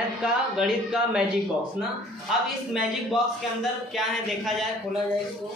Math का गणित का मैजिक बॉक्स ना। अब इस मैजिक बॉक्स के अंदर क्या है देखा जाए, खोला जाए इसको,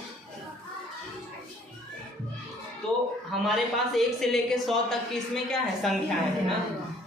तो हमारे पास 1 से लेकर 100 तक की इसमें क्या है संख्याएं है ना।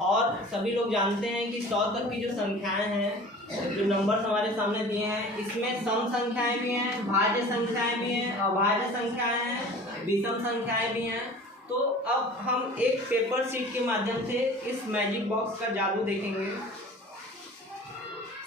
और सभी लोग जानते हैं कि 100 तक की जो संख्याएं हैं, जो नंबर्स हमारे सामने दिए हैं, इसमें सम संख्याएं भी हैं, भाज्य संख्याएं भी हैं, अभाज्य संख्याएं हैं, विषम संख्याएं भी हैं। तो अब हम एक पेपर शीट के माध्यम से इस मैजिक बॉक्स का जादू देखेंगे।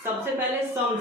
सबसे पहले सम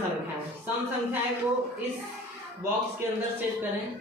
संख्याएं को इस बॉक्स के अंदर सेट करें।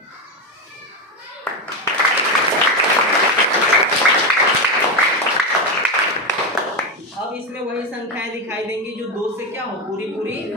अब इसमें वही संख्याएं दिखाई देंगी जो 2 से क्या हो पूरी विभाजित।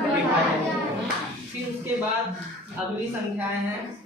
फिर उसके बाद अगली संख्याएं हैं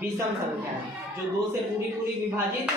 विषम संख्याएं, जो 2 से पूरी विभाजित।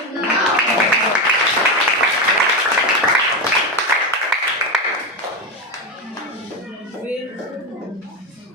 फिर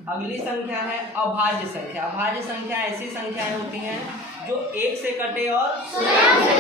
अगली संख्या है अभाज्य संख्या। अभाज्य संख्या ऐसी संख्याएं होती हैं जो 1 से कटे और से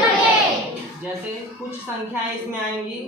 कटे। जैसे कुछ संख्याएं इसमें आएंगी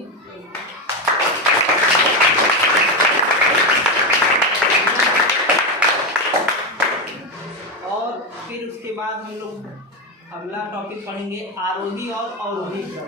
और फिर उसके बाद हम लोग अगला टॉपिक पढ़ेंगे आरोही और अवरोही क्रम।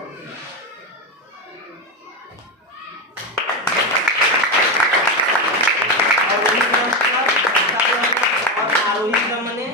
आरोही क्रम माने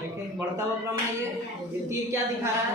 देखिए बढ़ता हुआ क्रम है। ये तीर क्या दिखा रहा है,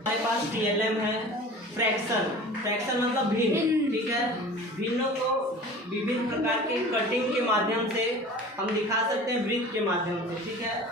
हमारे पास TLM है फ्रैक्शन मतलब भिन्न। ठीक है, भिन्नों को विभिन्न प्रकार के कटिंग के माध्यम से हम दिखा सकते हैं, वृत्त के माध्यम से। ठीक है,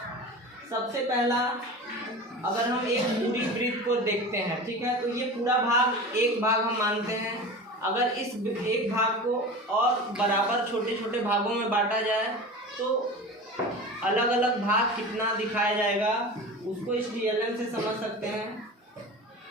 सबसे पहला अगर हम एक पूरी वृत्त को देखते हैं, ठीक है, तो ये पूरा भाग एक भाग हम मानते हैं। अगर इस एक भाग को और बराबर छोटे छोटे भागों में बांटा जाए तो अलग अलग भाग कितना दिखाया जाएगा उसको इस TLM से समझ सकते हैं।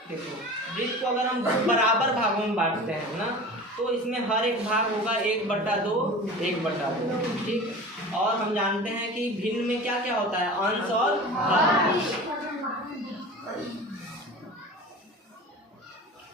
देखो वृत्त को अगर हम बराबर भागों में बांटते हैं ना, तो इसमें हर एक भाग होगा 1/2 1/2। ठीक, और हम जानते हैं कि भिन्न में क्या क्या होता है, अंश और हर।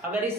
अगर इस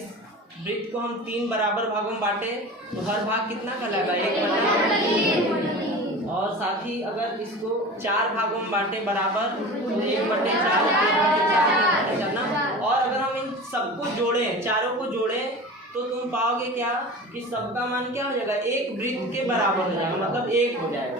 वृत्त को हम 3 बराबर भागों में बांटे तो हर भाग कितना कहलाएगा 1/3। और साथ ही अगर इसको 4 भागों में बांटे बराबर तो 1/4 ना। और अगर हम इन सबको जोड़ें, चारों को जोड़ें, तो तुम पाओगे क्या कि सबका मान क्या हो जाएगा, एक वृत्त के बराबर हो जाएगा, मतलब 1 हो जाएगा।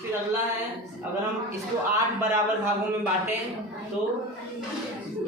फिर अगला है अगर हम इसको 8 बराबर भागों में बांटें तो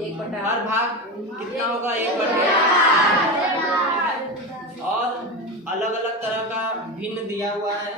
1/8 हर भाग कितना होगा 1/8। और अलग अलग तरह का भिन्न दिया हुआ है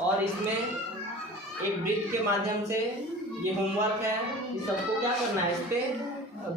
और इसमें एक वृत्त के माध्यम से ये होमवर्क है कि सबको क्या करना है, इस पे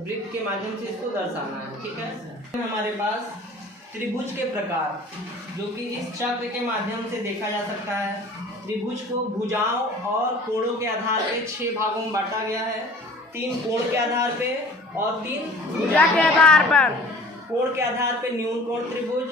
वृत्त के माध्यम से इसको दर्शाना है। ठीक है, हमारे पास त्रिभुज के प्रकार जो कि इस चक्र के माध्यम से देखा जा सकता है। त्रिभुज को भुजाओं और कोणों के आधार पे 6 भागों में बांटा गया है, 3 कोण के आधार पे और 3 भुजा के आधार पर। कोण के आधार पे न्यून कोण त्रिभुज,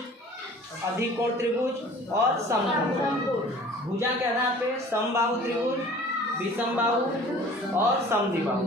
अधिक कोण त्रिभुज और समकोण त्रिभुज। भुजा के आधार पे समबाहु त्रिभुज, विषम बाहु और समद्विबाहु।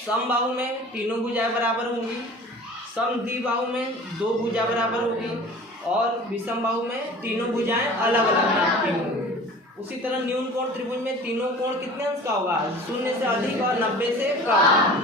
समबाहु में तीनों भुजाएं बराबर होंगी, समद्विबाहु में 2 भुजा बराबर होगी और विषम बाहु में तीनों भुजाएं अलग अलग होंगी। उसी तरह न्यून कोण त्रिभुज में तीनों कोण कितने अंश का होगा, 0 से अधिक और 90 से कम।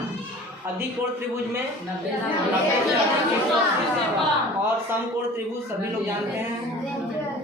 अधिक कोण त्रिभुज में 90 से अधिक 180 से कम। और समकोण त्रिभुज सभी लोग जानते हैं,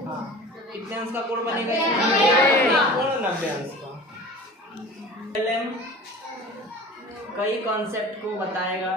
हाँ, कितने अंश का कोण बनेगा, कोण 90 अंश का। TLM कई कॉन्सेप्ट को बताएगा।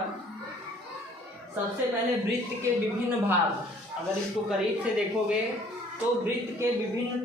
सबसे पहले वृत्त के विभिन्न भाग, अगर इसको करीब से देखोगे तो वृत्त के विभिन्न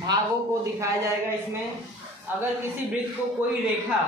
भागों को दिखाया जाएगा। इसमें अगर किसी वृत्त को कोई रेखा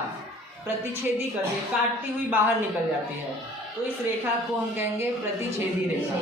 प्रतिच्छेदी कर दे, काटती हुई बाहर निकल जाती है, तो इस रेखा को हम कहेंगे प्रतिच्छेदी रेखा।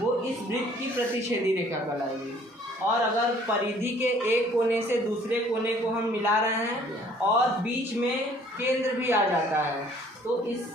वो इस वृत्त की प्रतिच्छेदी रेखा कहलाएगी। और अगर परिधि के एक कोने से दूसरे कोने को हम मिला रहे हैं और बीच में केंद्र भी आ जाता है, तो इस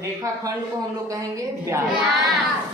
रेखाखंड को हम लोग कहेंगे व्यास।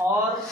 और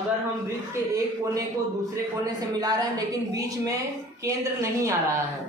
अगर हम वृत्त के एक कोने को दूसरे कोने से मिला रहे हैं लेकिन बीच में केंद्र नहीं आ रहा है,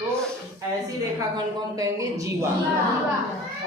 तो ऐसी रेखाखंड को हम कहेंगे जीवा।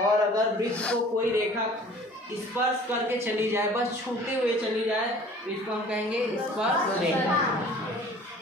और अगर वृत्त को कोई रेखा स्पर्श करके चली जाए, बस छूते हुए चली जाए, तो इसको हम कहेंगे स्पर्श रेखा।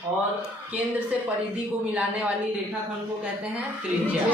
और केंद्र से परिधि को मिलाने वाली रेखाखंड को कहते हैं त्रिज्या।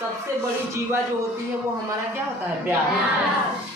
सबसे बड़ी जीवा जो होती है वो हमारा क्या होता है? व्यास।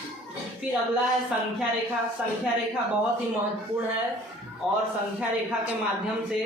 फिर अगला है संख्या रेखा। संख्या रेखा बहुत ही महत्वपूर्ण है और संख्या रेखा के माध्यम से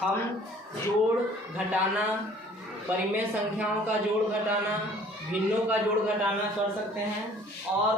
हम जोड़ घटाना, परिमेय संख्याओं का जोड़ घटाना, भिन्नों का जोड़ घटाना कर सकते हैं। और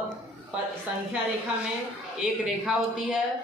संख्या रेखा में एक रेखा होती है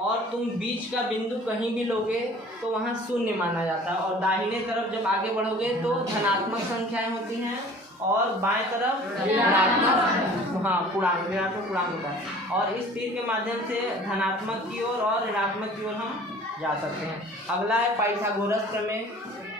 और तुम बीच का बिंदु कहीं भी लोगे तो वहाँ शून्य माना जाता है, और दाहिने तरफ जब आगे बढ़ोगे तो धनात्मक संख्याएं होती हैं और बाएं तरफ ऋणात्मक पूर्णांक होता है। और इस तीर के माध्यम से धनात्मक की ओर और ऋणात्मक की ओर हम जा सकते हैं। अगला है पाइथागोरस प्रमेय।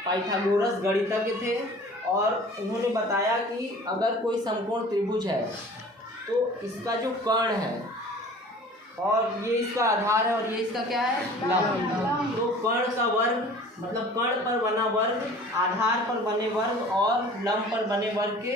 पाइथागोरस गणितज्ञ थे और उन्होंने बताया कि अगर कोई समकोण त्रिभुज है तो इसका जो कर्ण है और ये इसका आधार है और ये इसका क्या है? लंब। तो कर्ण का वर्ग मतलब कर्ण पर बना वर्ग आधार पर बने वर्ग और लंब पर बने वर्ग के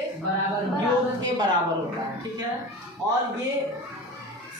योग के बराबर होता है। ठीक है। और ये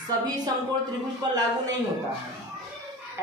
सभी समकोण त्रिभुज पर लागू नहीं होता है।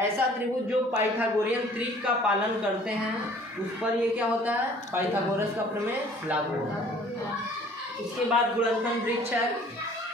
ऐसा त्रिभुज जो पाइथागोरियन त्रिक का पालन करते हैं उस पर ये क्या होता है? पाइथागोरस का प्रमेय लागू होता है। इसके बाद गुणनखंड वृक्ष है।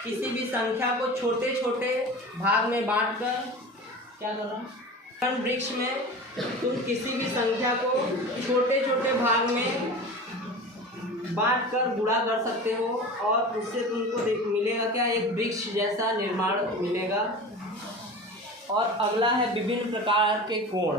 किसी भी संख्या को छोटे छोटे भाग में बांटकर क्या करना? गुणनखंड वृक्ष में तुम किसी भी संख्या को छोटे छोटे भाग में बांटकर गुणा कर सकते हो और उससे तुमको मिलेगा क्या? एक वृक्ष जैसा निर्माण मिलेगा। और अगला है विभिन्न प्रकार के कोण।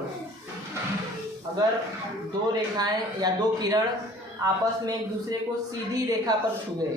अगर दो रेखाएं या दो किरण आपस में एक दूसरे को सीधी रेखा पर छू गए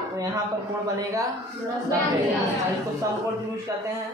तो यहाँ पर कोण बनेगा 90, और इसको समकोण त्रिभुज कहते हैं।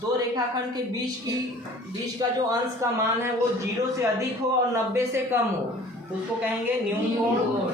दो रेखाखंड के बीच का जो अंश का मान है वो 0 से अधिक हो और 90 से कम हो तो उसको कहेंगे न्यून कोण।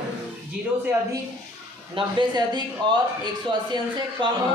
0 से अधिक, 90 से अधिक और 180 अंश से कम हो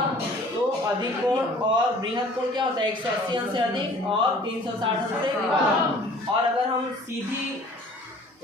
तो अधिक कोण। और बृहद कोण क्या होता है? 180 अंश से अधिक और 360 अंश से कम। और अगर हम सीधी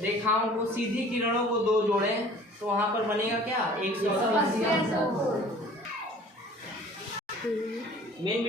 रेखाओं को, सीधी किरणों को दो जोड़ें तो वहाँ पर बनेगा क्या? 180 अंश। मेन